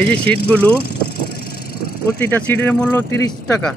এই যে সিটগুলো, প্রতিটা সিটের মূল্য 30 টাকা।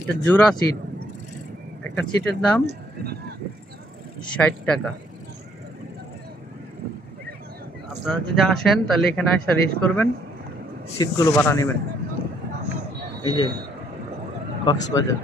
এটা জোড়া সিট, একটা সিটের দাম 60 টাকা। আপনারা যদি আসেন তাহলে এখানে এসে রেস্ট করবেন, সিটগুলো ভাড়া নেবেন। এই যে কক্সবাজার।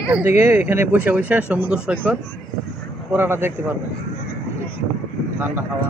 এখান থেকে এখানে বসে বসে সমুদ্র সৈকত পুরাটা দেখতে পারবেন, ঠান্ডা হাওয়া।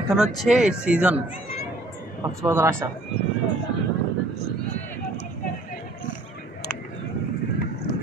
এখন হচ্ছে সিজন কক্সবাজার আসা।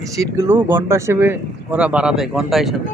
এই সিটগুলো ঘন্টা হিসেবে ওরা ভাড়া দেয়, ঘন্টা হিসেবে।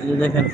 এই যে দেখেন,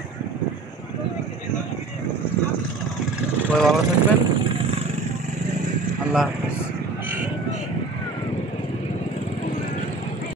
সবাই ভালো থাকবেন, আল্লাহ হাফেজ।